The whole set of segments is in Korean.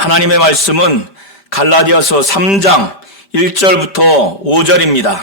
하나님의 말씀은 갈라디아서 3장 1절부터 5절입니다.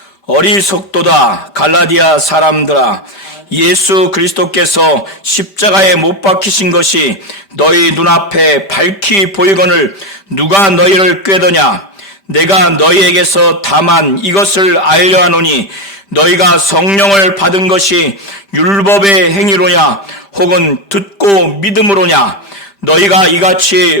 어리석도다 갈라디아 사람들아, 예수 그리스도께서 십자가에 못 박히신 것이 너희 눈앞에 밝히 보이거늘 누가 너희를 꾀더냐? 내가 너희에게서 다만 이것을 알려 하노니 너희가 성령을 받은 것이 율법의 행위로냐 혹은 듣고 믿음으로냐? 너희가 이같이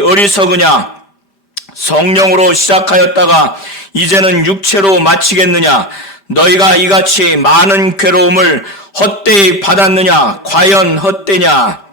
어리석으냐? 성령으로 시작하였다가 이제는 육체로 마치겠느냐? 너희가 이같이 많은 괴로움을 헛되이 받았느냐? 과연 헛되냐?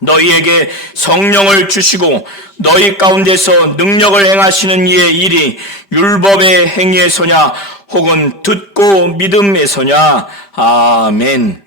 너희에게 성령을 주시고 너희 가운데서 능력을 행하시는 이의 일이 율법의 행위에서냐 혹은 듣고 믿음에서냐? 아멘.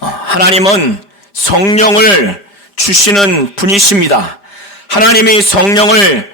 하나님은 성령을 주시는 분이십니다. 하나님이 성령을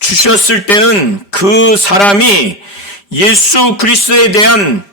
주셨을 때는 그 사람이 예수 그리스도에 대한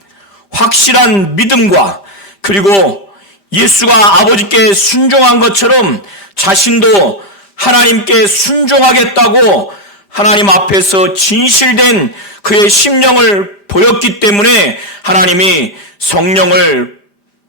확실한 믿음과 그리고 예수가 아버지께 순종한 것처럼 자신도 하나님께 순종하겠다고 하나님 앞에서 진실된 그의 심령을 보였기 때문에 하나님이 성령을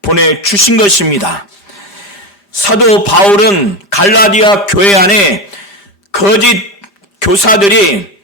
보내주신 것입니다. 사도 바울은 갈라디아 교회 안에 거짓 교사들이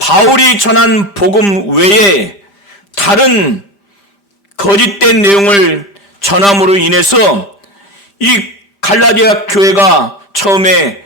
바울이 전한 복음 외에 다른 거짓된 내용을 전함으로 인해서 이 갈라디아 교회가 처음에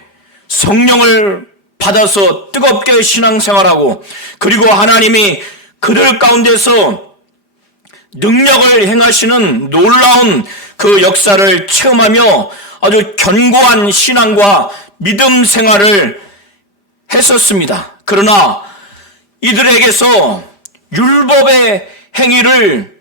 성령을 받아서 뜨겁게 신앙생활하고 그리고 하나님이 그들 가운데서 능력을 행하시는 놀라운 그 역사를 체험하며 아주 견고한 신앙과 믿음 생활을 했었습니다. 그러나 이들에게서 율법의 행위를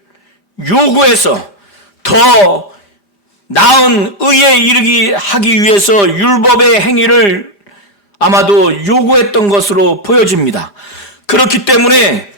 요구해서 더 나은 의에 이르기 하기 위해서 율법의 행위를 아마도 요구했던 것으로 보여집니다. 그렇기 때문에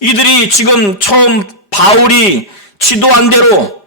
이들이 지금 처음 바울이 지도한 대로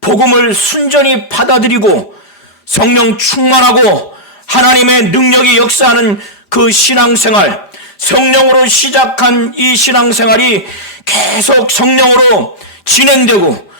복음을 순전히 받아들이고 성령 충만하고 하나님의 능력이 역사하는 그 신앙생활, 성령으로 시작한 이 신앙생활이 계속 성령으로 진행되고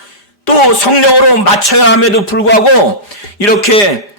또 성령으로 마쳐야 함에도 불구하고 이렇게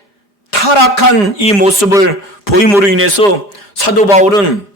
타락한 이 모습을 보임으로 인해서 사도 바울은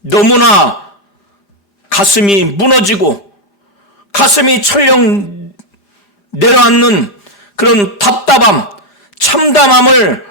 너무나 가슴이 무너지고 가슴이 철렁 내려앉는 그런 답답함, 참담함을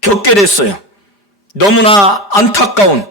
겪게 됐어요. 너무나 안타까운.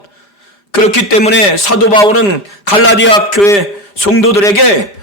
그렇기 때문에 사도 바울은 갈라디아 교회 성도들에게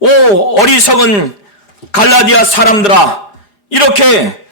오 어리석은 갈라디아 사람들아, 이렇게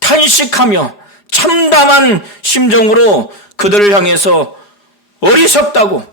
탄식하며 참담한 심정으로 그들을 향해서 어리석다고,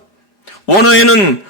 원어에는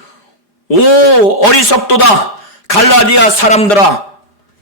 오 어리석도다 갈라디아 사람들아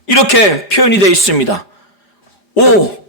이렇게 표현이 되어 있습니다. 오,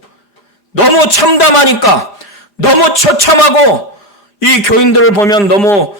너무 참담하니까, 너무 처참하고 이 교인들을 보면 너무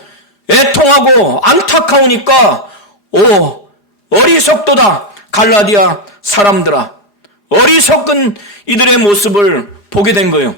애통하고 안타까우니까 오 어리석도다 갈라디아 사람들아, 어리석은 이들의 모습을 보게 된 거예요.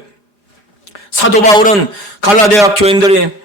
사도 바울은 갈라디아 교인들이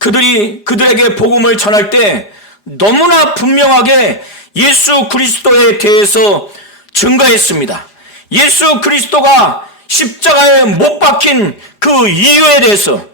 그들에게 복음을 전할 때 너무나 분명하게 예수 그리스도에 대해서 증거했습니다. 예수 그리스도가 십자가에 못 박힌 그 이유에 대해서,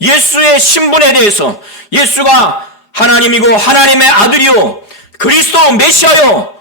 예수의 신분에 대해서, 예수가 하나님이고 하나님의 아들이요 그리스도 메시아요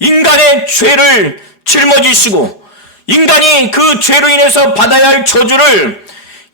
인간의 죄를 짊어지시고 인간이 그 죄로 인해서 받아야 할 저주를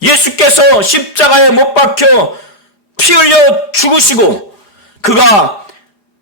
예수께서 십자가에 못 박혀 피 흘려 죽으시고 그가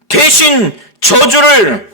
대신 저주를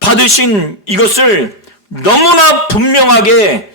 받으신 이것을 너무나 분명하게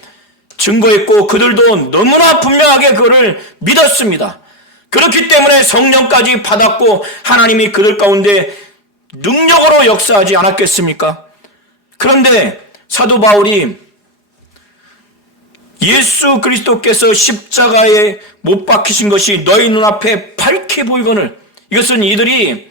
증거했고 그들도 너무나 분명하게 그를 믿었습니다. 그렇기 때문에 성령까지 받았고 하나님이 그들 가운데 능력으로 역사하지 않았겠습니까? 그런데 사도 바울이 예수 그리스도께서 십자가에 못 박히신 것이 너희 눈앞에 밝게 보이거늘, 이것은 이들이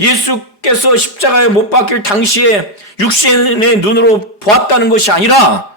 예수께서 십자가에 못 박힐 당시에 육신의 눈으로 보았다는 것이 아니라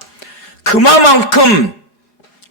그 그만큼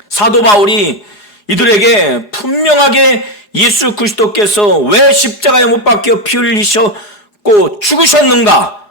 사도 바울이 이들에게 분명하게 예수 그리스도께서 왜 십자가에 못 박혀 피 흘리셨고 죽으셨는가,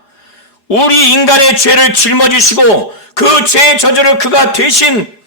우리 인간의 죄를 짊어지시고 그 죄의 저주를 그가 대신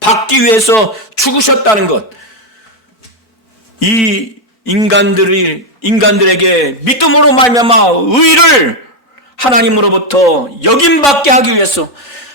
받기 위해서 죽으셨다는 것, 이 인간들에게 믿음으로 말미암아 의를 하나님으로부터 역임받게 하기 위해서,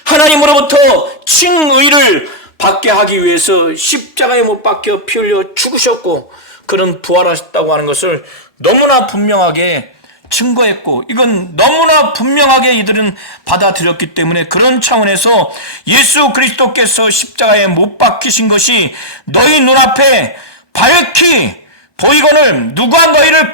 하나님으로부터 칭의를 받게 하기 위해서 십자가에 못 박혀 피 흘려 죽으셨고 그는 부활하셨다고 하는 것을 너무나 분명하게 증거했고, 이건 너무나 분명하게 이들은 받아들였기 때문에 그런 차원에서 예수 그리스도께서 십자가에 못 박히신 것이 너희 눈앞에 밝히 보이거늘 누가 너희를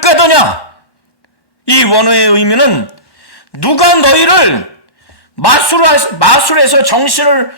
꾀더냐, 이 원어의 의미는 누가 너희를 마술에서 정신을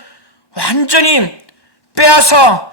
완전히 빼앗아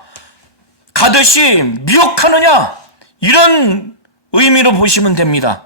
가듯이 미혹하느냐, 이런 의미로 보시면 됩니다.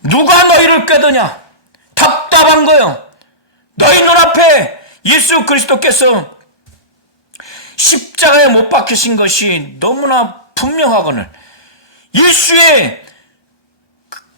누가 너희를 꾀더냐, 답답한 거요. 너희 눈앞에 예수 그리스도께서 십자가에 못 박히신 것이 너무나 분명하거늘 예수의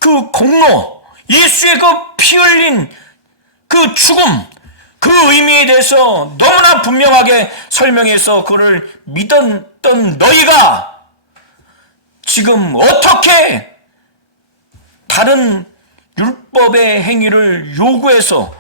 그 공로, 예수의 그 피 흘린 그 죽음, 그 의미에 대해서 너무나 분명하게 설명해서 그를 믿었던 너희가 지금 어떻게 다른 율법의 행위를 요구해서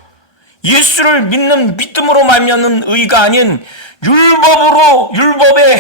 예수를 믿는 믿음으로 말미암는 의가 아닌 율법의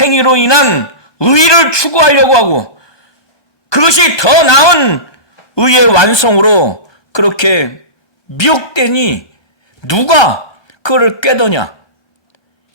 행위로 인한 의를 추구하려고 하고, 그것이 더 나은 의의 완성으로 그렇게 미혹되니 누가 그를 꾀더냐,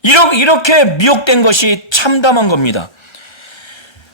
이렇게 미혹된 것이 참담한 겁니다.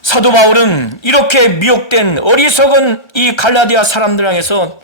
사도 바울은 이렇게 미혹된 어리석은 이 갈라디아 사람들 향해서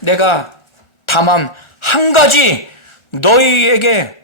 내가 다만 한 가지 너희에게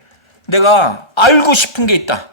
내가 알고 싶은 게 있다,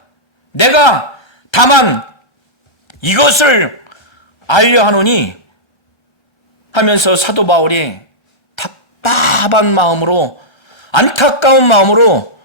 내가 다만 이것을 알려 하노니 하면서 사도 바울이 답답한 마음으로, 안타까운 마음으로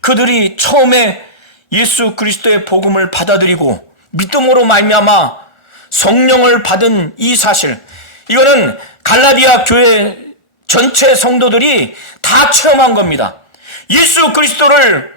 그들이 처음에 예수 그리스도의 복음을 받아들이고 믿음으로 말미암아 성령을 받은 이 사실, 이거는 갈라디아 교회 전체 성도들이 다 체험한 겁니다. 예수 그리스도를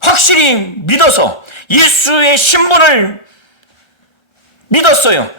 확실히 믿어서 예수의 신분을 믿었어요.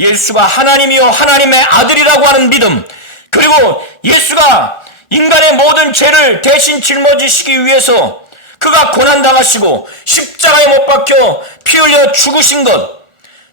예수가 하나님이요 하나님의 아들이라고 하는 믿음, 그리고 예수가 인간의 모든 죄를 대신 짊어지시기 위해서 그가 고난당하시고 십자가에 못 박혀 피 흘려 죽으신 것,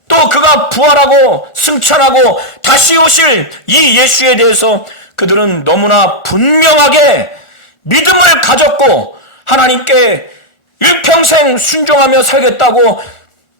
또 그가 부활하고 승천하고 다시 오실 이 예수에 대해서 그들은 너무나 분명하게 믿음을 가졌고 하나님께 일평생 순종하며 살겠다고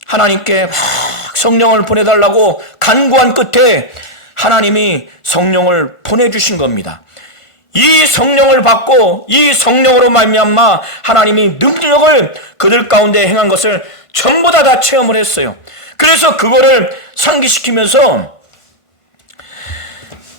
하나님께 성령을 보내달라고 간구한 끝에 하나님이 성령을 보내주신 겁니다. 이 성령을 받고 이 성령으로 말미암아 하나님이 능력을 그들 가운데 행한 것을 전부 다 체험을 했어요. 그래서 그거를 상기시키면서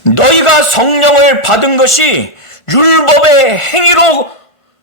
너희가 성령을 받은 것이 율법의 행위로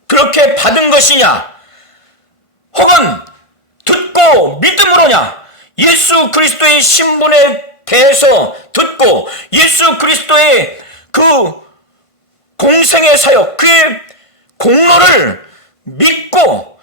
그렇게 받은 것이냐, 혹은 듣고 믿음으로냐, 예수 그리스도의 신분에 대해서 듣고 예수 그리스도의 그 공생의 사역, 그의 공로를 믿고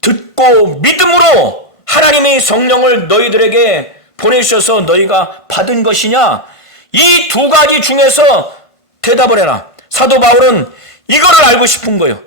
듣고 믿음으로 하나님의 성령을 너희들에게 보내주셔서 너희가 받은 것이냐, 이 두 가지 중에서 대답을 해라. 사도 바울은 이거를 알고 싶은 거예요.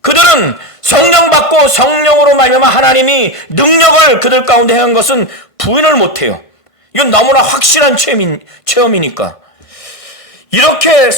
그들은 성령 받고 성령으로 말미암아 하나님이 능력을 그들 가운데 행한 것은 부인을 못해요. 이건 너무나 확실한 체험이니까. 이렇게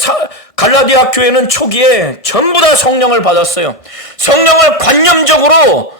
갈라디아 교회는 초기에 전부 다 성령을 받았어요. 성령을 관념적으로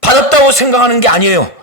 받았다고 생각하는 게 아니에요.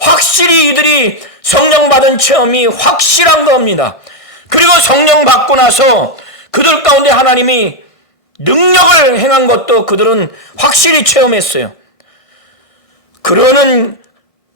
확실히 이들이 성령 받은 체험이 확실한 겁니다. 그리고 성령 받고 나서 그들 가운데 하나님이 능력을 행한 것도 그들은 확실히 체험했어요. 그러는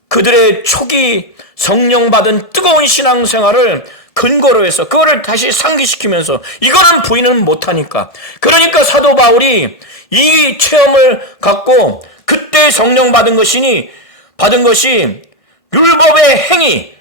그들의 초기 성령 받은 뜨거운 신앙생활을 근거로 해서 그거를 다시 상기시키면서 이거는 부인은 못하니까. 그러니까 사도 바울이 이 체험을 갖고 그때 성령 받은 것이 율법의 행위,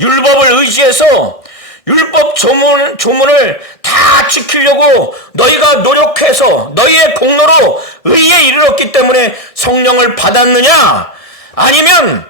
율법을 의지해서 율법 조문을 다 지키려고 너희가 노력해서 너희의 공로로 의에 이르렀기 때문에 성령을 받았느냐? 아니면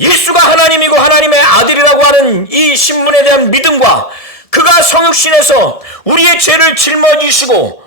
예수가 하나님이고 하나님의 아들이라고 하는 이 신분에 대한 믿음과 그가 성육신에서 우리의 죄를 짊어지시고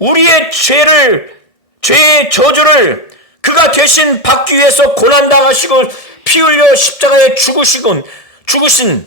우리의 죄의 저주를 그가 대신 받기 위해서 고난당하시고 피 흘려 십자가에 죽으신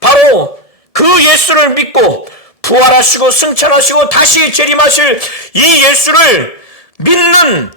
바로 그 예수를 믿고 부활하시고 승천하시고 다시 재림하실 이 예수를 믿는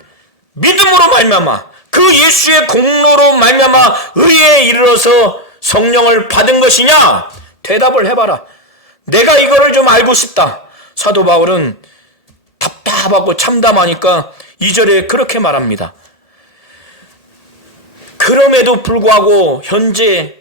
믿음으로 말미암아 그 예수의 공로로 말미암아 의에 이르러서 성령을 받은 것이냐? 대답을 해봐라. 내가 이거를 좀 알고 싶다. 사도 바울은 답답하고 참담하니까 2절에 그렇게 말합니다. 그럼에도 불구하고 현재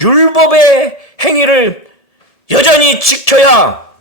율법의 행위를 여전히 지켜야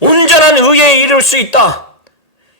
온전한 의에 이를 수 있다.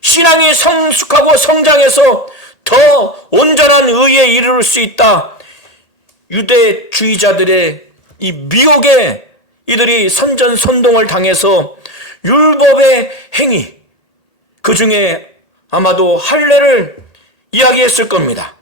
신앙이 성숙하고 성장해서 더 온전한 의에 이를 수 있다. 유대주의자들의 이 미혹에 이들이 선전선동을 당해서 율법의 행위, 그 중에 아마도 할례를 이야기했을 겁니다.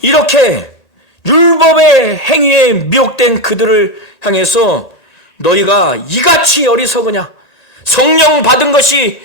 이렇게 율법의 행위에 미혹된 그들을 향해서 너희가 이같이 어리석으냐? 성령 받은 것이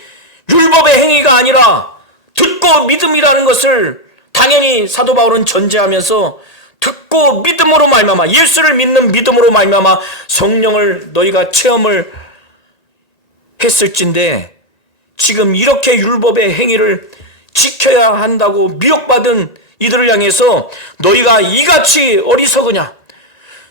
율법의 행위가 아니라 듣고 믿음이라는 것을 당연히 사도 바울은 전제하면서 듣고 믿음으로 말미암아 예수를 믿는 믿음으로 말미암아 성령을 너희가 체험을 했을진데 지금 이렇게 율법의 행위를 지켜야 한다고 미혹받은 이들을 향해서 너희가 이같이 어리석으냐?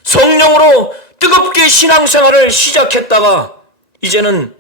성령으로 뜨겁게 신앙생활을 시작했다가 이제는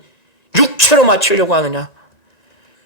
육체로 마치려고 하느냐?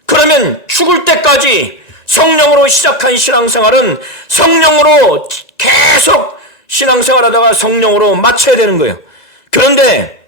그러면 죽을 때까지 성령으로 시작한 신앙생활은 성령으로 계속 신앙생활하다가 성령으로 마쳐야 되는 거예요. 그런데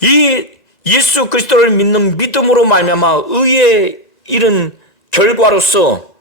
이 예수 그리스도를 믿는 믿음으로 말미암아 의에 이른 결과로서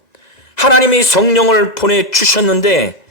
하나님이 성령을 보내주셨는데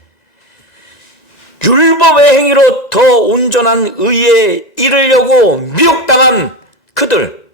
율법의 행위로 더 온전한 의에 이르려고 미혹당한 그들,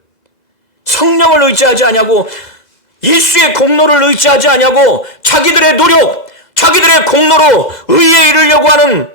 성령을 의지하지 아니하고 예수의 공로를 의지하지 아니하고 자기들의 노력, 자기들의 공로로 의에 이르려고 하는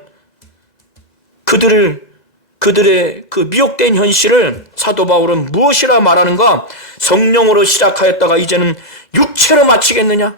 그들의 그 미혹된 현실을 사도 바울은 무엇이라 말하는가? 성령으로 시작하였다가 이제는 육체로 마치겠느냐?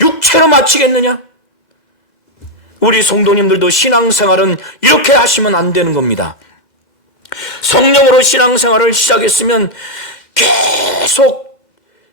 육체로 마치겠느냐? 우리 성도님들도 신앙생활은 이렇게 하시면 안 되는 겁니다. 성령으로 신앙생활을 시작했으면 계속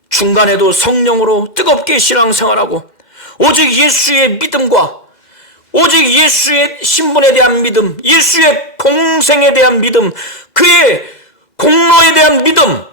중간에도 성령으로 뜨겁게 신앙생활하고 오직 예수의 믿음과 오직 예수의 신분에 대한 믿음, 예수의 공생에 대한 믿음, 그의 공로에 대한 믿음,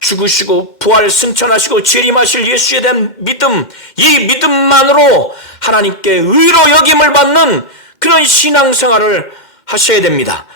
죽으시고 부활 승천하시고 재림하실 예수에 대한 믿음, 이 믿음만으로 하나님께 의로 여김을 받는 그런 신앙생활을 하셔야 됩니다.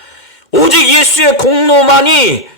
오직 예수의 공로만이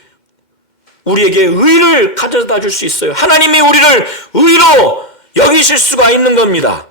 우리에게 의를 가져다 줄 수 있어요. 하나님이 우리를 의로 여기실 수가 있는 겁니다.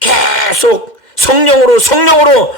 계속 성령으로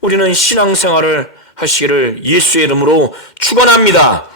우리는 신앙생활을 하시기를 예수의 이름으로 축원합니다.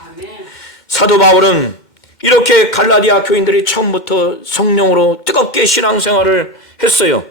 사도 바울은 이렇게 갈라디아 교인들이 처음부터 성령으로 뜨겁게 신앙생활을 했어요.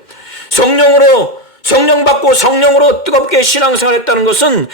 성령 받고 성령으로 뜨겁게 신앙생활했다는 것은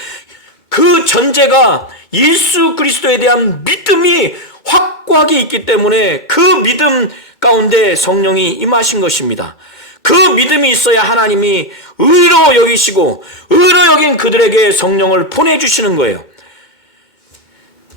그 전제가 예수 그리스도에 대한 믿음이 확고하게 있기 때문에 그 믿음 가운데 성령이 임하신 것입니다. 그 믿음이 있어야 하나님이 의로 여기시고 의로 여긴 그들에게 성령을 보내주시는 거예요.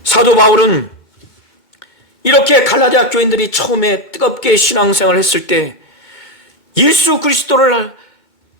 사도 바울은 이렇게 갈라디아 교인들이 처음에 뜨겁게 신앙생활을 했을 때 예수 그리스도를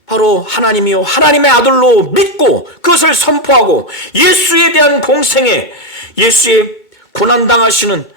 바로 하나님이요 하나님의 아들로 믿고 그것을 선포하고 예수에 대한 공생에 예수의 고난당하시는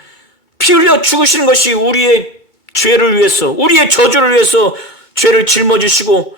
피 흘려 죽으시는 것이 우리의 죄를 위해서 우리의 저주를 위해서 죄를 짊어지시고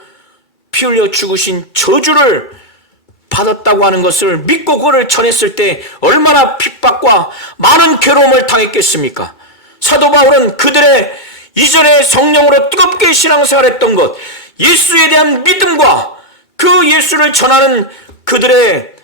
피 흘려 죽으신 저주를 받았다고 하는 것을 믿고 그를 전했을 때 얼마나 핍박과 많은 괴로움을 당했겠습니까? 사도 바울은 그들의 이전에 성령으로 뜨겁게 신앙생활했던 것, 예수에 대한 믿음과 그 예수를 전하는 그들의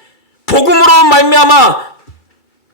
복음으로 말미암아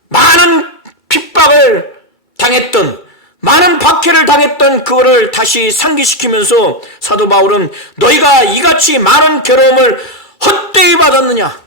많은 핍박을 당했던, 많은 박해를 당했던 그거를 다시 상기시키면서 사도 바울은 너희가 이같이 많은 괴로움을 헛되이 받았느냐?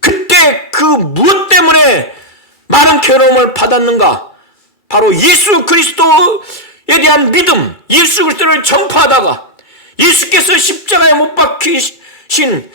그때 그 무엇 때문에 많은 괴로움을 받았는가? 바로 예수 그리스도에 대한 믿음, 예수 그리스도를 전파하다가 예수께서 십자가에 못 박히신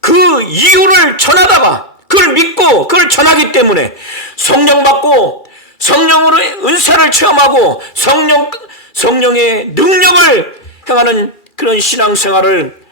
그 이유를 전하다가 그걸 믿고 그걸 전하기 때문에 성령 받고 성령으로 은사를 체험하고 성령의 능력을 행하는 그런 신앙생활을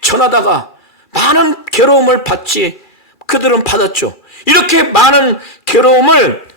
전하다가 많은 괴로움을 그들은 받았죠. 이렇게 많은 괴로움을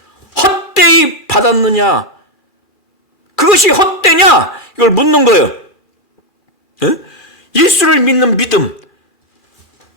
헛되이 받았느냐? 그것이 헛되냐? 이걸 묻는 거예요. 예수를 믿는 믿음,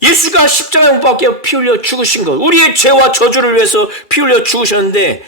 예수가 십자가에 못 박혀 피 흘려 죽으신 것, 우리의 죄와 저주를 위해서 피 흘려 죽으셨는데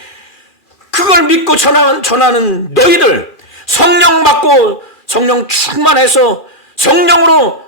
그걸 믿고 전하는 너희들, 성령 받고 성령 충만해서 성령으로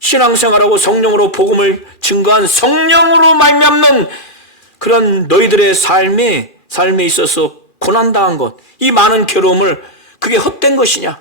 신앙생활하고 성령으로 복음을 증거한 성령으로 말미암는 그런 너희들의 삶에 있어서 고난당한 것, 이 많은 괴로움을 그게 헛된 것이냐?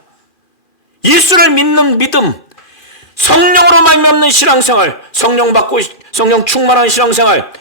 예수를 믿는 믿음, 성령으로 말미암는 신앙생활, 성령 받고 성령 충만한 신앙생활,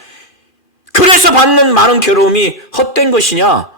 그래서 받는 많은 괴로움이 헛된 것이냐?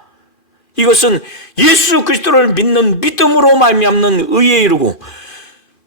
이것은 예수 그리스도를 믿는 믿음으로 말미암는 의에 이르고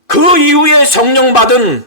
그 이후에 성령 받은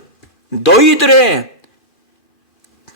너희들의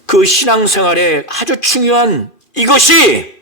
그 신앙생활에 아주 중요한 이것이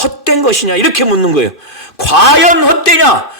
헛된 것이냐? 이렇게 묻는 거예요. 과연 헛되냐?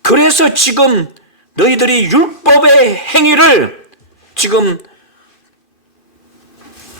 그래서 지금 너희들이 율법의 행위를 지금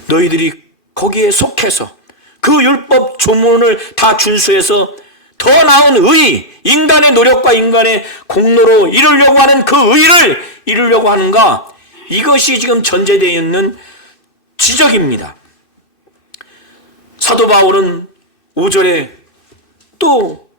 너희들이 거기에 속해서 그 율법 조문을 다 준수해서 더 나은 의, 인간의 노력과 인간의 공로로 이루려고 하는 그 의를 이루려고 하는가? 이것이 지금 전제되어 있는 지적입니다. 사도 바울은 5절에 또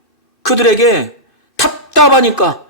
그들에게 답답하니까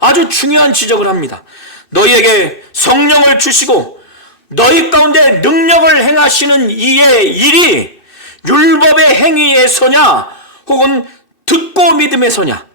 아주 중요한 지적을 합니다. 너희에게 성령을 주시고 너희 가운데 능력을 행하시는 이의 일이 율법의 행위에서냐 혹은 듣고 믿음에서냐?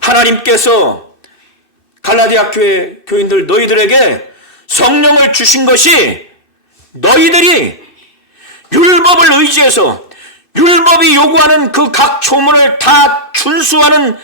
하나님께서 갈라디아 교회 교인들 너희들에게 성령을 주신 것이 너희들이 율법을 의지해서 율법이 요구하는 그 각 조문을 다 준수하는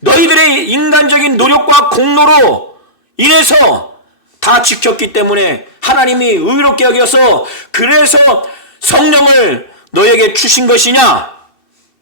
너희들의 인간적인 노력과 공로로 인해서 다 지켰기 때문에 하나님이 의롭게 여겨서 그래서 성령을 너희에게 주신 것이냐?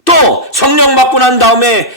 또 성령 받고 난 다음에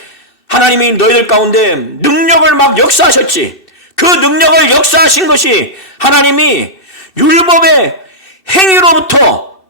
하나님이 너희들 가운데 능력을 막 역사하셨지. 그 능력을 역사하신 것이 하나님이 율법의 행위로부터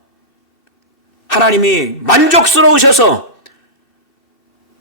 하나님이 만족스러우셔서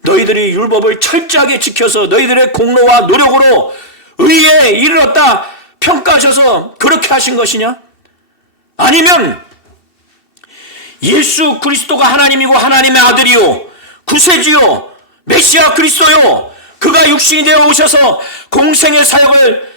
너희들이 율법을 철저하게 지켜서 너희들의 공로와 노력으로 의에 이르렀다 평가하셔서 그렇게 하신 것이냐? 아니면 예수 그리스도가 하나님이고 하나님의 아들이요 구세주요 메시아 그리스도요 그가 육신이 되어 오셔서 공생의 사역을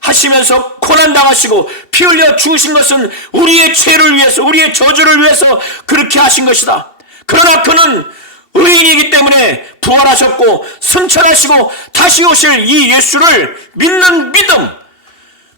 하시면서 고난당하시고 피 흘려 죽으신 것은 우리의 죄를 위해서 우리의 저주를 위해서 그렇게 하신 것이다. 그러나 그는 의인이기 때문에 부활하셨고 승천하시고 다시 오실 이 예수를 믿는 믿음,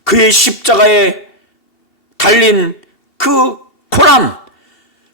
그의 십자가에 달린 그 고난,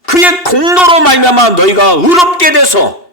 그의 공로로 말미암아 너희가 의롭게 돼서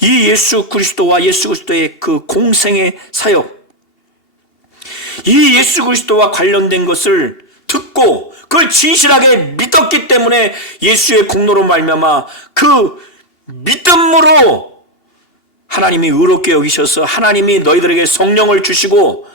이 예수 그리스도와 예수 그리스도의 그 공생의 사역, 이 예수 그리스도와 관련된 것을 듣고 그걸 진실하게 믿었기 때문에 예수의 공로로 말미암아 그 믿음으로 하나님이 의롭게 여기셔서 하나님이 너희들에게 성령을 주시고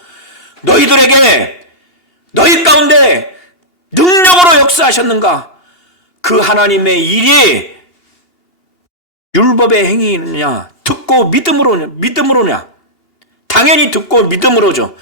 너희들에게 너희 가운데 능력으로 역사하셨는가? 그 하나님의 일이 율법의 행위냐? 듣고 듣고 믿음으로냐? 당연히 듣고 믿음으로죠.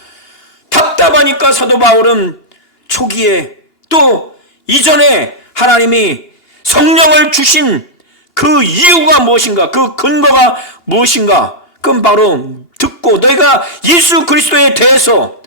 답답하니까 사도 바울은 초기에 또 이전에 하나님이 성령을 주신 그 이유가 무엇인가, 그 근거가 무엇인가, 그건 바로 듣고 너희가 예수 그리스도에 대해서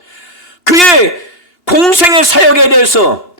그의 공생의 사역에 대해서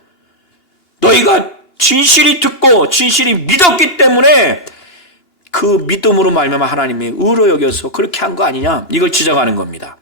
너희가 진실이 듣고 진실이 믿었기 때문에 그 믿음으로 말미암아 하나님이 의로 여겨서 그렇게 한 거 아니냐, 이걸 지적하는 겁니다.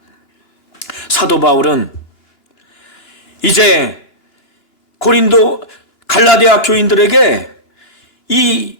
사도 바울은 이제 고린도 갈라디아 교인들에게 이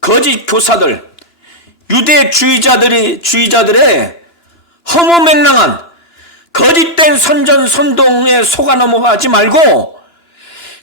거짓 교사들, 주의자들의 허무맹랑한 거짓된 선전 선동에 속아 넘어가지 말고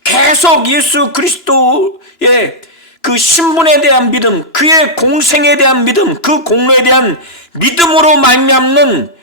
계속 예수 그리스도의 그 신분에 대한 믿음, 그의 공생에 대한 믿음, 그 공로에 대한 믿음으로 말미암는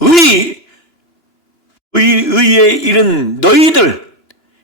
의에 이른 너희들,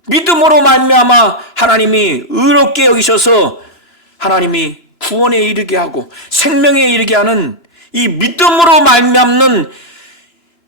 믿음으로 말미암아 하나님이 의롭게 여기셔서 하나님이 구원에 이르게 하고 생명에 이르게 하는 이 믿음으로 말미암는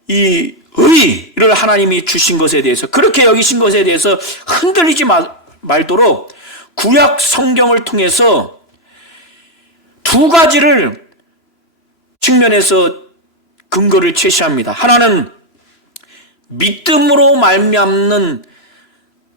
이 의를 하나님이 주신 것에 대해서, 그렇게 여기신 것에 대해서 흔들리지 말도록 구약 성경을 통해서 두 가지를 측면에서 근거를 제시합니다. 하나는 믿음으로 말미암는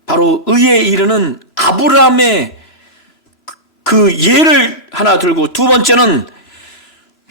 바로 의에 이르는 아브라함의 그 예를 하나 들고, 두 번째는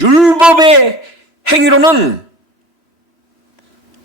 율법의 행위로는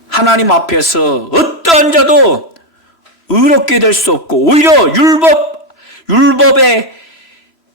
하나님 앞에서 어떠한 자도 의롭게 될 수 없고 오히려 율법의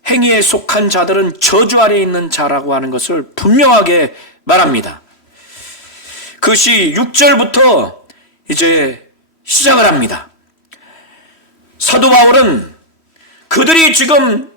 행위에 속한 자들은 저주 아래에 있는 자라고 하는 것을 분명하게 말합니다. 그것이 6절부터 이제 시작을 합니다. 사도 바울은 그들이 지금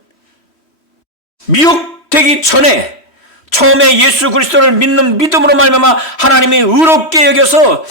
미혹되기 전에 처음에 예수 그리스도를 믿는 믿음으로 말미암아 하나님이 의롭게 여겨서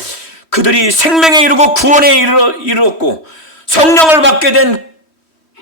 그들이 생명에 이르고 구원에 이르렀고 성령을 받게 된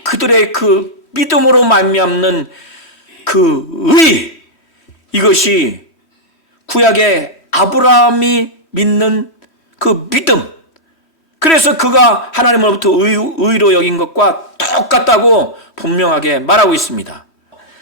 그들의 그 믿음으로 말미암는 그 의, 이것이 구약의 아브라함이 믿는 그 믿음, 그래서 그가 하나님으로부터 의로 여긴 것과 똑같다고 분명하게 말하고 있습니다.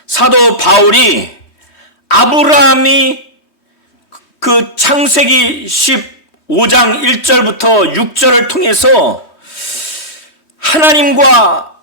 사도 바울이 아브라함이 그 창세기 15장 1절부터 6절을 통해서 하나님과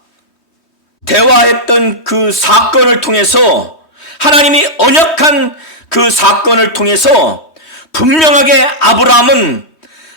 대화했던 그 사건을 통해서, 하나님이 언약한 그 사건을 통해서 분명하게 아브라함은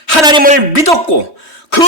하나님을 믿었고 그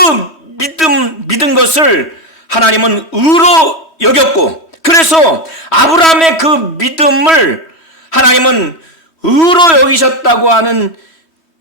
믿은 것을 하나님은 의로 여겼고, 그래서 아브라함의 그 믿음을 하나님은 의로 여기셨다고 하는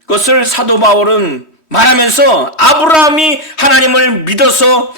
것을 사도 바울은 말하면서 아브라함이 하나님을 믿어서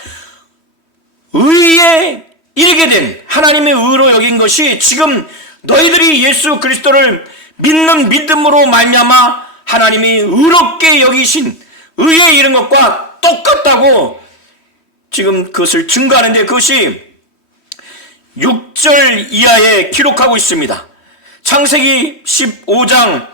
의에 이르게 된, 하나님의 의로 여긴 것이 지금 너희들이 예수 그리스도를 믿는 믿음으로 말미암아 하나님이 의롭게 여기신 의에 이른 것과 똑같다고 지금 그것을 증거하는데, 그것이 6절 이하에 기록하고 있습니다. 창세기 15장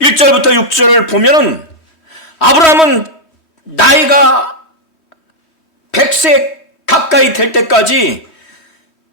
1절부터 6절을 보면 아브라함은 나이가 100세 가까이 될 때까지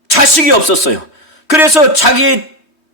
자식이 없었어요. 그래서 자기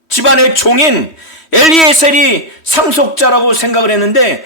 집안의 종인 엘리에셀이 상속자라고 생각을 했는데,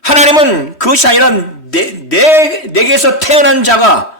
하나님은 그것이 아니라 내게서 태어난 자가,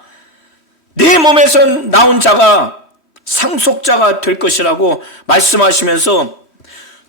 내 몸에서 나온 자가 상속자가 될 것이라고 말씀하시면서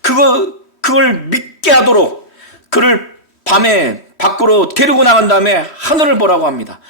그걸 믿게 하도록 그를 밤에 밖으로 데리고 나간 다음에 하늘을 보라고 합니다.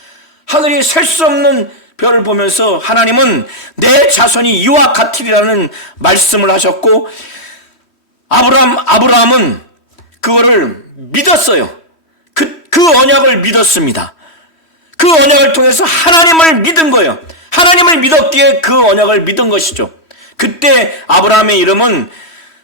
하늘이 셀 수 없는 별을 보면서 하나님은 내 자손이 이와 같으리라는 말씀을 하셨고, 아브라함은 그거를 믿었어요. 그 언약을 믿었습니다. 그 언약을 통해서 하나님을 믿은 거예요. 하나님을 믿었기에 그 언약을 믿은 것이죠. 그때 아브라함의 이름은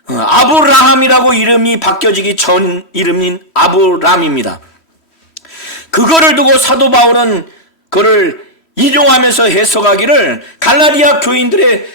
아브라함이라고 이름이 바뀌어지기 전 이름인 아브람입니다. 그거를 두고 사도 바울은 그를 인용하면서 해석하기를 갈라디아 교인들의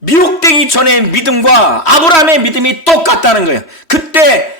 미혹되기 전의 믿음과 아브라함의 믿음이 똑같다는 거예요. 그때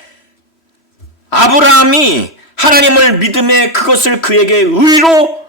아브라함이 하나님을 믿음에 그것을 그에게 의로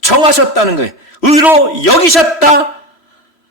정하셨다는 거예요. 의로 여기셨다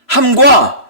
함과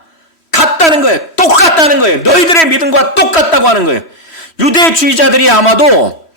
같다는 거예요. 똑같다는 거예요. 너희들의 믿음과 똑같다고 하는 거예요. 유대주의자들이 아마도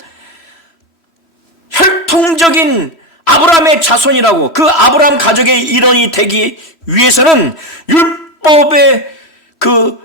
혈통적인 아브라함의 자손이라고, 그 아브라함 가족의 일원이 되기 위해서는 율법의 그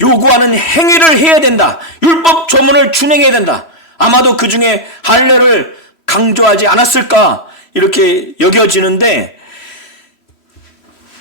요구하는 행위를 해야 된다. 율법 조문을 준행해야 된다. 아마도 그 중에 할례를 강조하지 않았을까 이렇게 여겨지는데,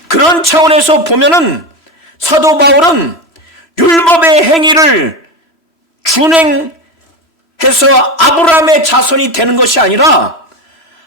그런 차원에서 보면은 사도 바울은 율법의 행위를 준행해서 아브라함의 자손이 되는 것이 아니라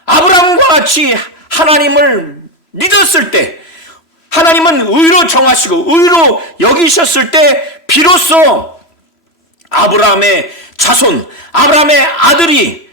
아브라함과 같이 하나님을 믿었을 때, 하나님은 의로 정하시고 의로 여기셨을 때 비로소 아브라함의 자손, 아브라함의 아들이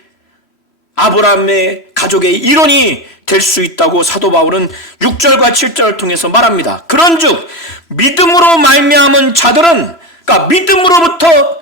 아브라함의 가족의 일원이 될 수 있다고 사도 바울은 6절과 7절을 통해서 말합니다. 그런즉 믿음으로 말미암은 자들은, 그러니까 믿음으로부터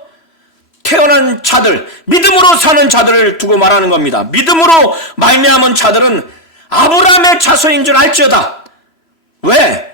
태어난 자들, 믿음으로 사는 자들을 두고 말하는 겁니다. 믿음으로 말미암은 자들은 아브라함의 자손인 줄 알지어다. 왜?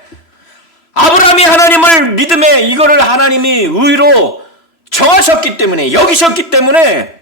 아브라함이 하나님을 믿음에 이거를 하나님이 의로 정하셨기 때문에, 여기셨기 때문에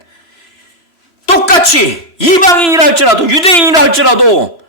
똑같이 이방인이라 할지라도 유대인이라 할지라도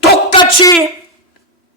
똑같이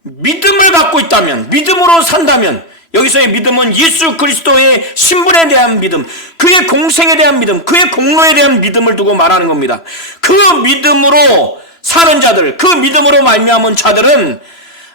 믿음을 갖고 있다면, 믿음으로 산다면, 여기서의 믿음은 예수 그리스도의 신분에 대한 믿음, 그의 공생에 대한 믿음, 그의 공로에 대한 믿음을 두고 말하는 겁니다. 그 믿음으로 사는 자들, 그 믿음으로 말미암은 자들은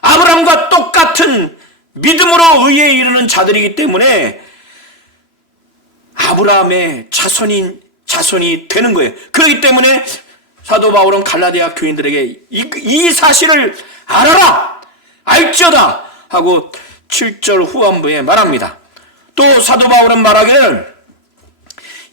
아브라함과 똑같은 믿음으로 의에 이르는 자들이기 때문에 아브라함의 자손이 되는 거예요. 그렇기 때문에 사도 바울은 갈라디아 교인들에게 이 사실을 알아라, 알지어다 하고 7절 후반부에 말합니다. 또 사도 바울은 말하기를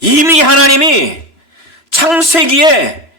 이미 하나님이 창세기에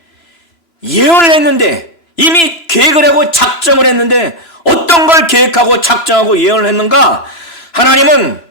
예언을 했는데, 이미 계획을 하고 작정을 했는데, 어떤 걸 계획하고 작정하고 예언을 했는가? 하나님은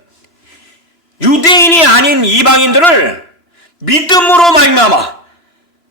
유대인이 아닌 이방인들을 믿음으로 말미암아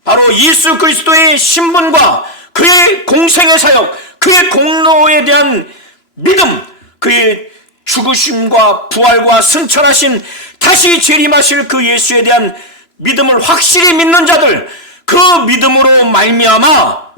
바로 예수 그리스도의 신분과 그의 공생의 사역, 그의 공로에 대한 믿음, 그의 죽으심과 부활과 승천하신 다시 재림하실 그 예수에 대한 믿음을 확실히 믿는 자들, 그 믿음으로 말미암아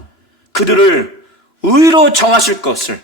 그들을 의로 정하실 것을,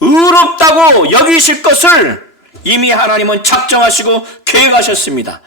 의롭다고 여기실 것을 이미 하나님은 작정하시고 계획하셨습니다.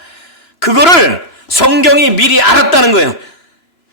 그거를 성경이 미리 알았다는 거예요.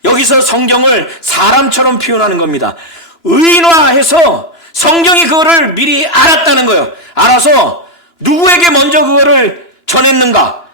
여기서 성경을 사람처럼 표현하는 겁니다. 의인화해서 성경이 그거를 미리 알았다는 거예요. 알아서 누구에게 먼저 그거를 전했는가?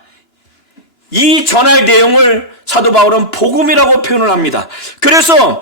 이 전할 내용을 사도 바울은 복음이라고 표현을 합니다. 그래서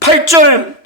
8절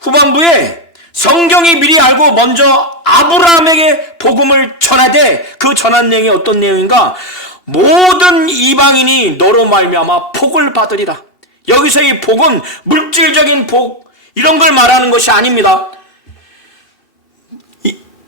후반부에 성경이 미리 알고 먼저 아브라함에게 복음을 전하되, 그 전한 내용이 어떤 내용인가? 모든 이방인이 너로 말미암아 복을 받으리라. 여기서 이 복은 물질적인 복 이런 걸 말하는 것이 아닙니다.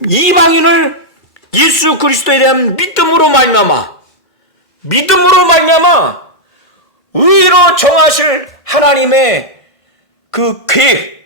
이방인을 예수 그리스도에 대한 믿음으로 말미암아 의로 정하실 하나님의 그 계획,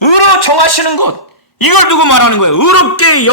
의로 정하시는 것, 이걸 두고 말하는 거예요. 의롭게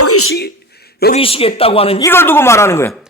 여기시겠다고 하는 이걸 두고 말하는 거예요.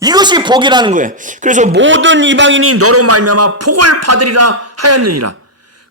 이것이 복이라는 거예요. 그래서 모든 이방인이 너로 말미암아 복을 받으리라 하였느니라.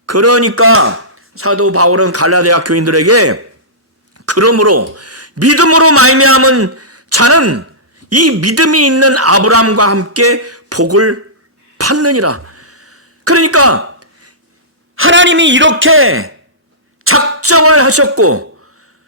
그러니까 사도 바울은 갈라디아 교인들에게 그러므로 믿음으로 말미암은 자는 이 믿음이 있는 아브라함과 함께 복을 받느니라. 그러니까 하나님이 이렇게 작정을 하셨고,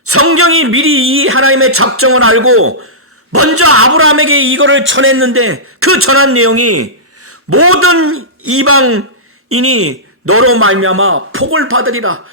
성경이 미리 이 하나님의 작정을 알고 먼저 아브라함에게 이거를 전했는데, 그 전한 내용이 모든 이방인이 너로 말미암아 복을 받으리라.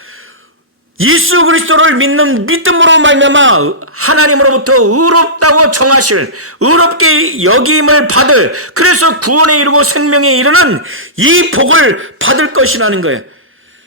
예수 그리스도를 믿는 믿음으로 말미암아 하나님으로부터 의롭다고 정하실, 의롭게 여김을 받을, 그래서 구원에 이르고 생명에 이르는 이 복을 받을 것이라는 거예요.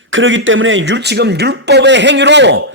그렇기 때문에 지금 율법의 행위로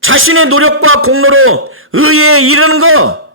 자신의 노력과 공로로 의에 이르는 거,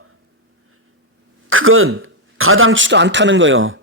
그건 가당치도 않다는 거예요.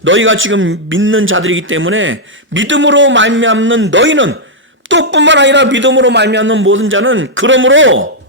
너희가 지금 믿는 자들이기 때문에 믿음으로 말미암는 너희는, 또 뿐만 아니라 믿음으로 말미암는 모든 자는 그러므로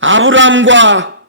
아브라함과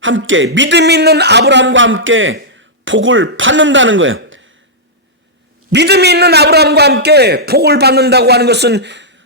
함께, 믿음 있는 아브라함과 함께 복을 받는다는 거예요. 믿음이 있는 아브라함과 함께 복을 받는다고 하는 것은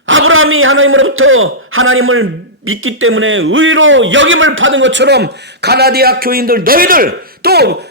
아브라함이 하나님으로부터 하나님을 믿기 때문에 의로 여김을 받은 것처럼 가라디아 교인들, 너희들 또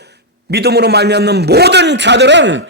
믿음으로 말미암는 모든 자들은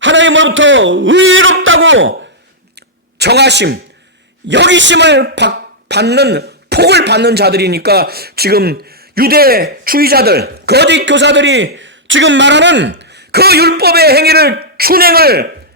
하나님으로부터 의롭다고 정하심, 여기심을 받는, 복을 받는 자들이니까 지금 유대주의자들, 거짓 교사들이 지금 말하는 그 율법의 행위를 준행을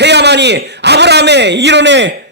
해야만이 아브라함의 이론에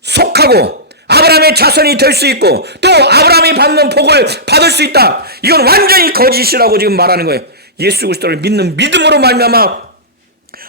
속하고 아브라함의 자손이 될 수 있고 또 아브라함이 받는 복을 받을 수 있다. 이건 완전히 거짓이라고 지금 말하는 거예요. 예수 그리스도를 믿는 믿음으로 말미암아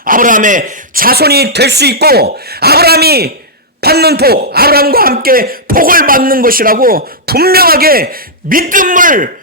아브라함의 자손이 될 수 있고 아브라함이 받는 복, 아브라함과 함께 복을 받는 것이라고 분명하게 믿음을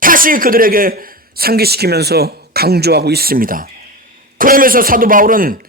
다시 그들에게 상기시키면서 강조하고 있습니다. 그러면서 사도 바울은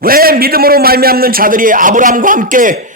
왜 믿음으로 말미암는 자들이 아브라함과 함께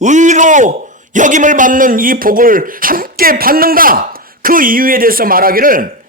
의로 여김을 받는 이 복을 함께 받는가? 그 이유에 대해서 말하기를,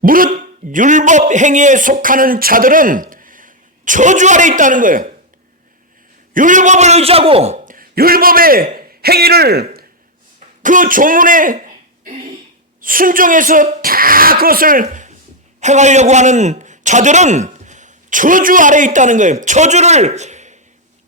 무릇 율법 행위에 속하는 자들은 저주 아래 있다는 거예요. 율법을 의지하고 율법의 행위를 그 조문에 순종해서 다 그것을 행하려고 하는 자들은 저주 아래 있다는 거예요. 저주를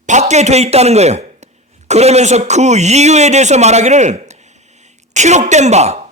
받게 돼 있다는 거예요. 그러면서 그 이유에 대해서 말하기를, 기록된 바,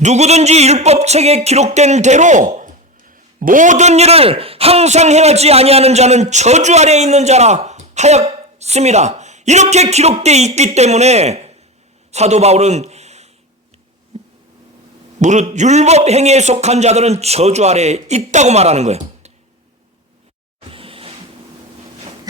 누구든지 율법책에 기록된 대로 모든 일을 항상 행하지 아니하는 자는 저주 아래에 있는 자라 하였습니다. 이렇게 기록되어 있기 때문에 사도 바울은 무릇 율법 행위에 속한 자들은 저주 아래에 있다고 말하는 거예요.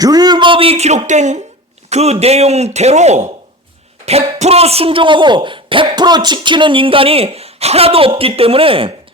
율법이 기록된 그 내용대로 100% 순종하고 100% 지키는 인간이 하나도 없기 때문에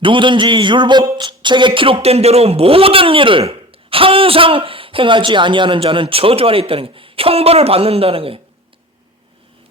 누구든지 율법책에 기록된 대로 모든 일을 항상 행하지 아니하는 자는 저주 아래 있다는 거예요. 형벌을 받는다는 거예요.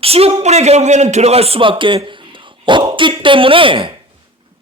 지옥불에 결국에는 들어갈 수밖에 없기 때문에,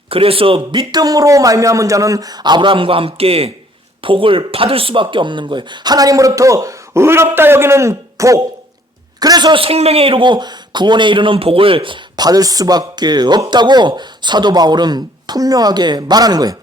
그래서 믿음으로 말미암은 자는 아브라함과 함께 복을 받을 수밖에 없는 거예요. 하나님으로부터 의롭다 여기는 복, 그래서 생명에 이르고 구원에 이르는 복을 받을 수밖에 없다고 사도 바울은 분명하게 말하는 거예요.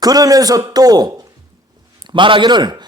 그러면서 또 말하기를,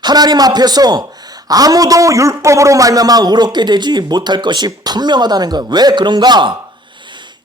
하나님 앞에서 아무도 율법으로 말미암아 의롭게 되지 못할 것이 분명하다는 거예요. 왜 그런가?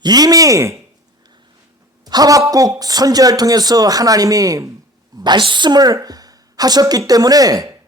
이미 하박국 선지자를 통해서 하나님이 말씀을 하셨기 때문에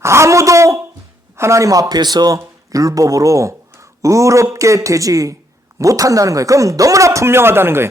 아무도 하나님 앞에서 율법으로 의롭게 되지 못한다는 거예요. 그럼 너무나 분명하다는 거예요.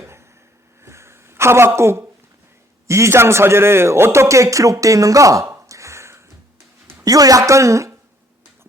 하박국 2장 4절에 어떻게 기록되어 있는가? 이걸 약간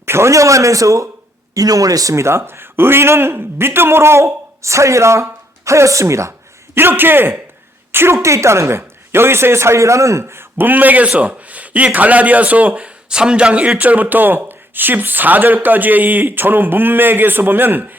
변형하면서 인용을 했습니다. 의인은 믿음으로 살리라 하였습니다. 이렇게 기록되어 있다는 거예요. 여기서의 살리라는 문맥에서 이 갈라디아서 3장 1절부터 14절까지의 이 전후 문맥에서 보면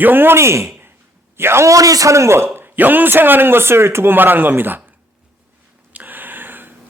영원히 사는 것, 영생하는 것을 두고 말하는 겁니다.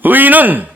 의인은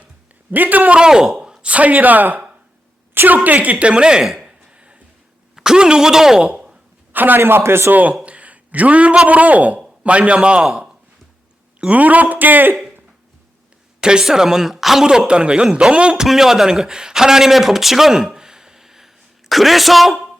믿음으로 살리라 기록되어 있기 때문에 그 누구도 하나님 앞에서 율법으로 말미암아 의롭게 될 사람은 아무도 없다는 거예요. 이건 너무 분명하다는 거예요. 하나님의 법칙은 그래서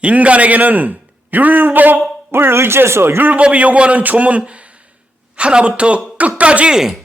인간에게는 율법을 의지해서 율법이 요구하는 조문 하나부터 끝까지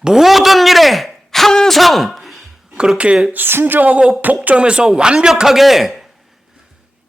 모든 일에 항상 그렇게 순종하고 복종해서 완벽하게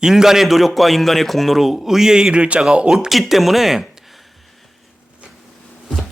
인간의 노력과 인간의 공로로 의에 이를 자가 없기 때문에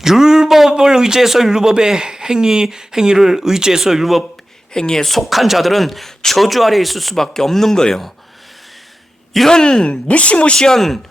율법을 의지해서 율법의 행위를 의지해서 율법 행위에 속한 자들은 저주 아래에 있을 수밖에 없는 거예요. 이런 무시무시한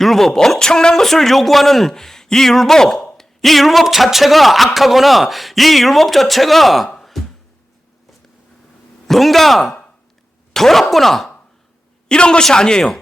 율법, 엄청난 것을 요구하는 이 율법 자체가 악하거나 이 율법 자체가 뭔가 더럽거나 이런 것이 아니에요.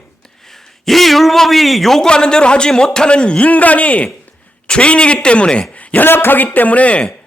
이 율법이 요구하는 대로 하지 못하는 인간이 죄인이기 때문에, 연약하기 때문에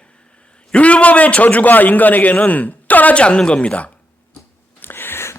율법의 저주가 인간에게는 떠나지 않는 겁니다.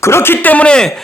그렇기 때문에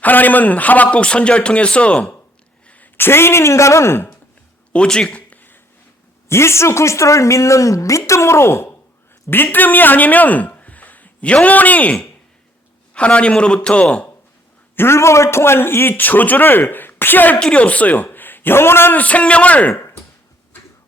하나님은 하박국 선지자를 통해서 죄인인 인간은 오직 예수 그리스도를 믿는 믿음이 아니면 영원히 하나님으로부터 율법을 통한 이 저주를 피할 길이 없어요. 영원한 생명을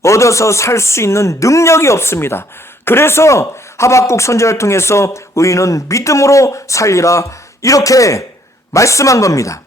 얻어서 살 수 있는 능력이 없습니다. 그래서 하박국 선지자를 통해서 의인은 믿음으로 살리라 이렇게 말씀한 겁니다.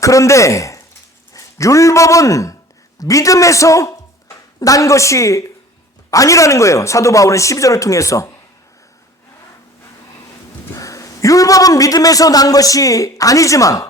그런데 율법은 믿음에서 난 것이 아니라는 거예요. 사도 바울은 12절을 통해서 율법은 믿음에서 난 것이 아니지만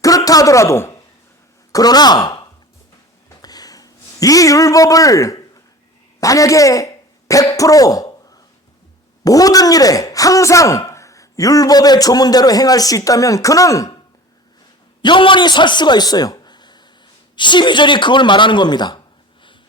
그렇다 하더라도 그러나 이 율법을 만약에 100% 모든 일에 항상 율법의 조문대로 행할 수 있다면 그는 영원히 살 수가 있어요. 12절이 그걸 말하는 겁니다.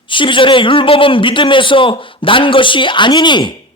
12절에 율법은 믿음에서 난 것이 아니니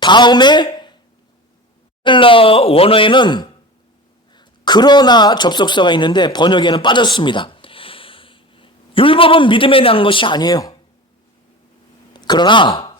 다음에 헬라 원어에는 그러나 접속사가 있는데 번역에는 빠졌습니다. 율법은 믿음에 난 것이 아니에요. 그러나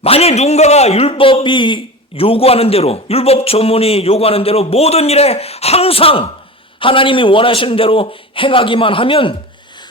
만일 누군가가 율법이 요구하는 대로, 율법 조문이 요구하는 대로 모든 일에 항상 하나님이 원하시는 대로 행하기만 하면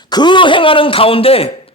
그 행하는 가운데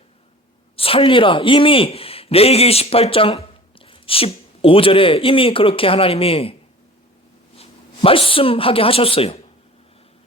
살리라. 이미 레위기 18장 15절에 이미 그렇게 하나님이 말씀하게 하셨어요.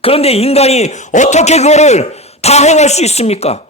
그런데 인간이 어떻게 그거를 다 행할 수 있습니까?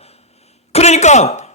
그러니까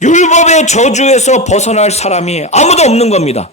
율법의 저주에서 벗어날 사람이 아무도 없는 겁니다.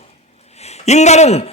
인간은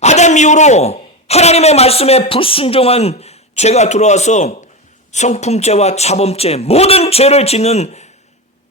아담 이후로 하나님의 말씀에 불순종한 죄가 들어와서 성품죄와 자범죄, 모든 죄를 짓는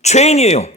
죄인이에요.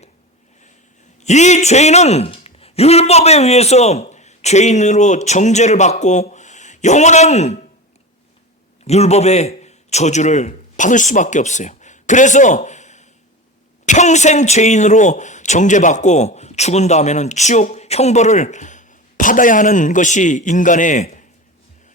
이 죄인은 율법에 의해서 죄인으로 정죄를 받고 영원한 율법의 저주를 받을 수밖에 없어요. 그래서 평생 죄인으로 정죄받고 죽은 다음에는 지옥 형벌을 받아야 하는 것이 인간의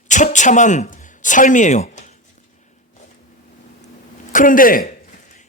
처참한 삶이에요. 그런데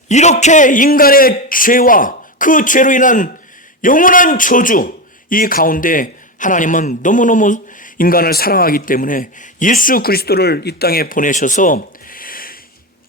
이렇게 인간의 죄와 그 죄로 인한 영원한 저주, 이 가운데 하나님은 너무너무 인간을 사랑하기 때문에 예수 그리스도를 이 땅에 보내셔서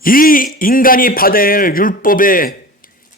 이 인간이 받아야 할 율법의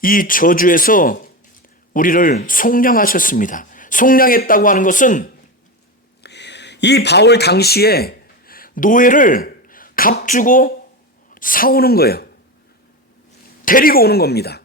이 저주에서 우리를 속량하셨습니다. 속량했다고 하는 것은 이 바울 당시에 노예를 값주고 사오는 거예요. 데리고 오는 겁니다.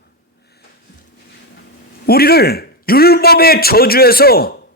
우리를 율법의 저주에서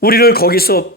우리를 거기서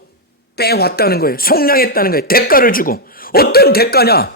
빼왔다는 거예요. 속량했다는 거예요. 대가를 주고. 어떤 대가냐?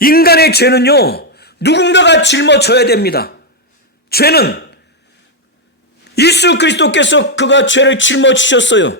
인간의 죄는요, 누군가가 짊어져야 됩니다. 죄는 예수 그리스도께서 그가 죄를 짊어지셨어요.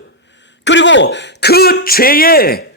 그리고 그 죄의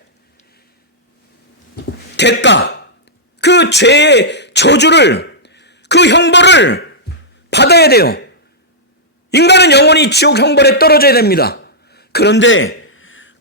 대가, 그 죄의 저주를, 그 형벌을 받아야 돼요. 인간은 영원히 지옥 형벌에 떨어져야 됩니다. 그런데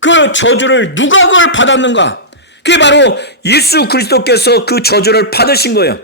그 저주를 누가 그걸 받았는가? 그게 바로 예수 그리스도께서 그 저주를 받으신 거예요.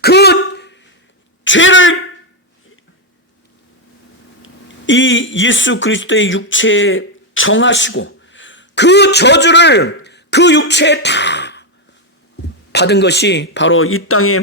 그 죄를 이 예수 그리스도의 육체에 정하시고 그 저주를 그 육체에 다 받은 것이 바로 이 땅에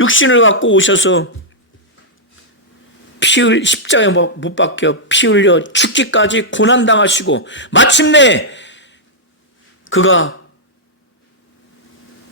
육신을 갖고 오셔서 십자가에 못 박혀 피 흘려 죽기까지 고난당하시고 마침내 그가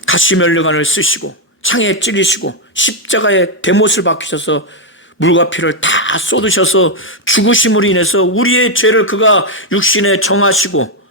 가시면류관을 쓰시고 창에 찔리시고 십자가에 대못을 박히셔서 물과 피를 다 쏟으셔서 죽으심으로 인해서 우리의 죄를 그가 육신에 정하시고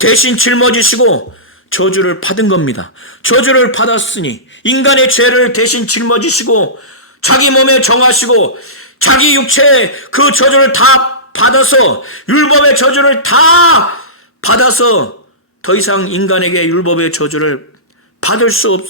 대신 짊어지시고 저주를 받은 겁니다. 저주를 받았으니 인간의 죄를 대신 짊어지시고 자기 몸에 정하시고 자기 육체에 그 저주를 다 받아서 율법의 저주를 다 받아서 더 이상 인간에게 율법의 저주를 받을 수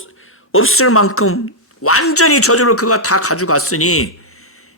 없을 만큼 완전히 저주를 그가 다 가져갔으니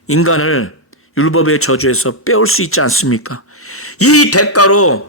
인간을 율법의 저주에서 빼올 수 있지 않습니까? 이 대가로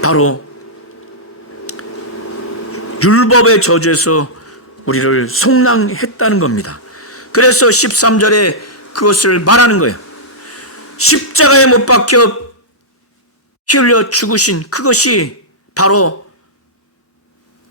바로 율법의 저주에서 우리를 속량했다는 겁니다. 그래서 13절에 그것을 말하는 거예요. 십자가에 못 박혀 피 흘려 죽으신 그것이 바로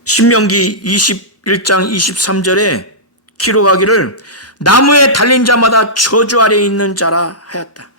신명기 21장 23절에 기록하기를 나무에 달린 자마다 저주 아래에 있는 자라 하였다.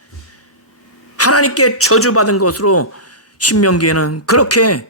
하나님께 저주받은 것으로 신명기에는 그렇게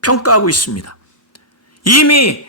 평가하고 있습니다. 이미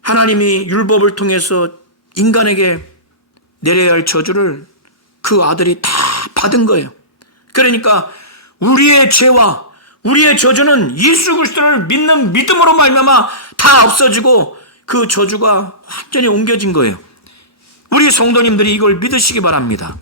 하나님이 율법을 통해서 인간에게 내려야 할 저주를 그 아들이 다 받은 거예요. 그러니까 우리의 죄와 우리의 저주는 예수 그리스도를 믿는 믿음으로 말미암아 다 없어지고 그 저주가 완전히 옮겨진 거예요. 우리 성도님들이 이걸 믿으시기 바랍니다.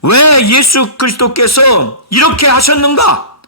왜 예수 그리스도께서 이렇게 하셨는가?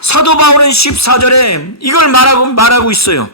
사도 바울은 14절에 이걸 말하고 있어요.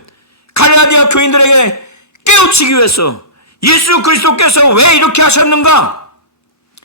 갈라디아 교인들에게 깨우치기 위해서 예수 그리스도께서 왜 이렇게 하셨는가?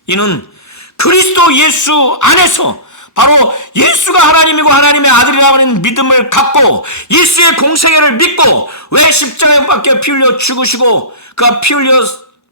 이는 그리스도 예수 안에서 바로 예수가 하나님이고 하나님의 아들이라는 믿음을 갖고 예수의 공생애를 믿고 왜 십자가에 박혀 피 흘려 죽으시고 그가 피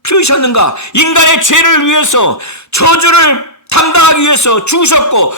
흘리셨는가? 인간의 죄를 위해서 저주를 담당하기 위해서 죽으셨고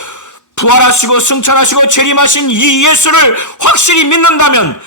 부활하시고 승천하시고 재림하신 이 예수를 확실히 믿는다면,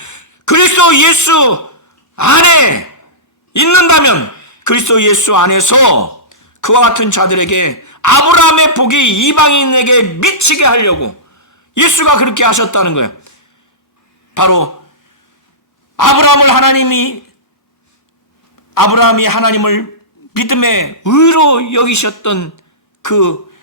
그리스도 예수 안에 있는다면 그리스도 예수 안에서 그와 같은 자들에게 아브라함의 복이 이방인에게 미치게 하려고 예수가 그렇게 하셨다는 거예요. 바로 아브라함이 하나님을 믿음의 의로 여기셨던 그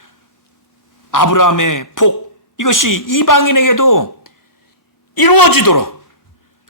아브라함의 복, 이것이 이방인에게도 이루어지도록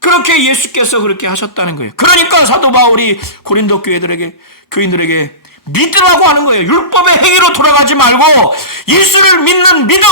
그렇게 예수께서 그렇게 하셨다는 거예요. 그러니까 사도 바울이 고린도 교인들에게 믿으라고 하는 거예요. 율법의 행위로 돌아가지 말고 예수를 믿는 믿음,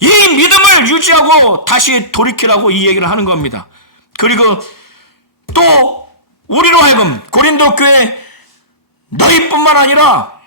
이 믿음을 유지하고 다시 돌이키라고 이 얘기를 하는 겁니다. 그리고 또 우리로 하여금 고린도 교회 너희뿐만 아니라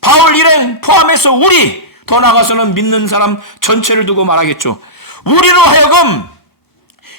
바울 일행 포함해서 우리, 더 나아가서는 믿는 사람 전체를 두고 말하겠죠. 우리로 하여금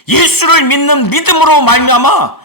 예수를 믿는 믿음으로 말미암아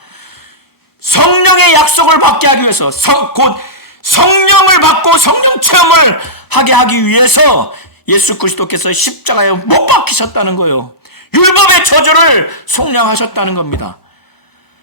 성령의 약속을 받게 하기 위해서 곧 성령을 받고 성령 체험을 하게 하기 위해서 예수 그리스도께서 십자가에 못 박히셨다는 거예요. 율법의 저주를 속량하셨다는 겁니다.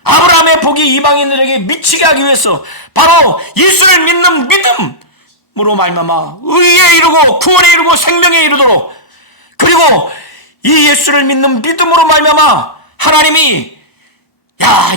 아브라함의 복이 이방인들에게 미치게 하기 위해서 바로 예수를 믿는 믿음으로 말미암아 의에 이르고 구원에 이르고 생명에 이르도록, 그리고 이 예수를 믿는 믿음으로 말미암아 하나님이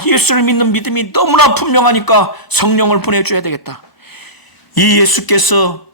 예수를 믿는 믿음이 너무나 분명하니까 성령을 보내줘야 되겠다. 이 예수께서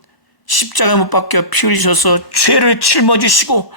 십자가에 못 박혀 피 흘리셔서 죄를 짊어지시고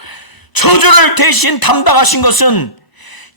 저주를 대신 담당하신 것은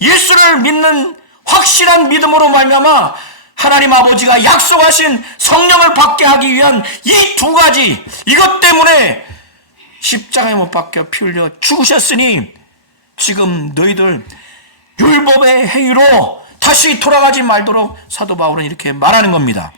예수를 믿는 확실한 믿음으로 말미암아 하나님 아버지가 약속하신 성령을 받게 하기 위한 이 두 가지, 이것 때문에 십자가에 못 박혀 피 흘려 죽으셨으니 지금 너희들 율법의 행위로 다시 돌아가지 말도록 사도 바울은 이렇게 말하는 겁니다.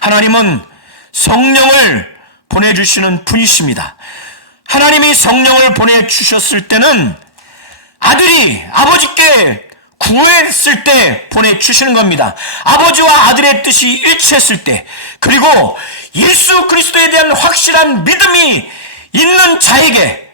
하나님은 성령을 보내주시는 분이십니다. 하나님이 성령을 보내주셨을 때는 아들이 아버지께 구했을 때 보내주시는 겁니다. 아버지와 아들의 뜻이 일치했을 때, 그리고 예수 그리스도에 대한 확실한 믿음이 있는 자에게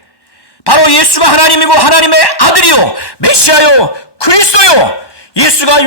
바로 예수가 하나님이고 하나님의 아들이요 메시아요 그리스도요, 예수가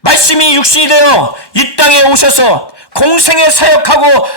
말씀이 육신이 되어 이 땅에 오셔서 공생에 사역하고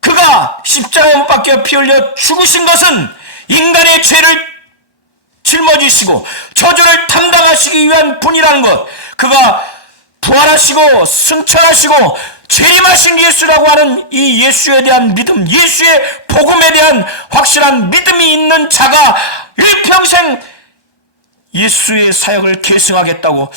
그가 십자가에 못 박혀 피 흘려 죽으신 것은 인간의 죄를 짊어지시고 저주를 담당하시기 위한 분이라는 것, 그가 부활하시고 승천하시고 재림하신 예수라고 하는 이 예수에 대한 믿음, 예수의 복음에 대한 확실한 믿음이 있는 자가 일평생 예수의 사역을 계승하겠다고,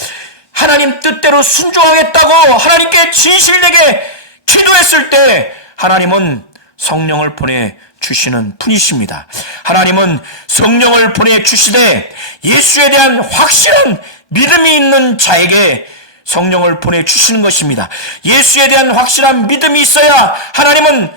하나님 뜻대로 순종하겠다고 하나님께 진실되게 기도했을 때 하나님은 성령을 보내주시는 분이십니다. 하나님은 성령을 보내주시되 예수에 대한 확실한 믿음이 있는 자에게 성령을 보내주시는 것입니다. 예수에 대한 확실한 믿음이 있어야 하나님은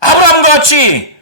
아브라함과 같이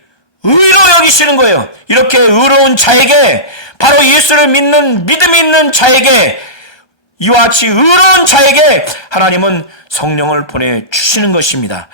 의로 여기시는 거예요. 이렇게 의로운 자에게, 바로 예수를 믿는 믿음이 있는 자에게, 이와 같이 의로운 자에게 하나님은 성령을 보내주시는 것입니다.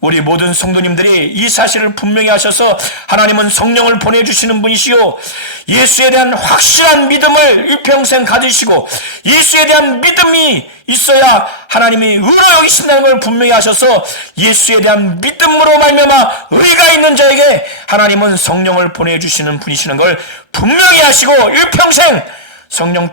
우리 모든 성도님들이 이 사실을 분명히 하셔서 하나님은 성령을 보내주시는 분이시요, 예수에 대한 확실한 믿음을 일평생 가지시고 예수에 대한 믿음이 있어야 하나님이 의로 여기신다는 걸 분명히 하셔서 예수에 대한 믿음으로 말미암아 의가 있는 자에게 하나님은 성령을 보내주시는 분이시는 걸 분명히 하시고 일평생 성령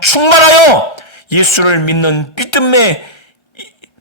충만하여 예수를 믿는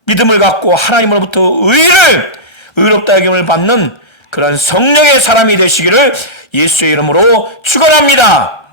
믿음을 갖고 하나님으로부터 의롭다 여김을 받는 그런 성령의 사람이 되시기를 예수의 이름으로 축원합니다.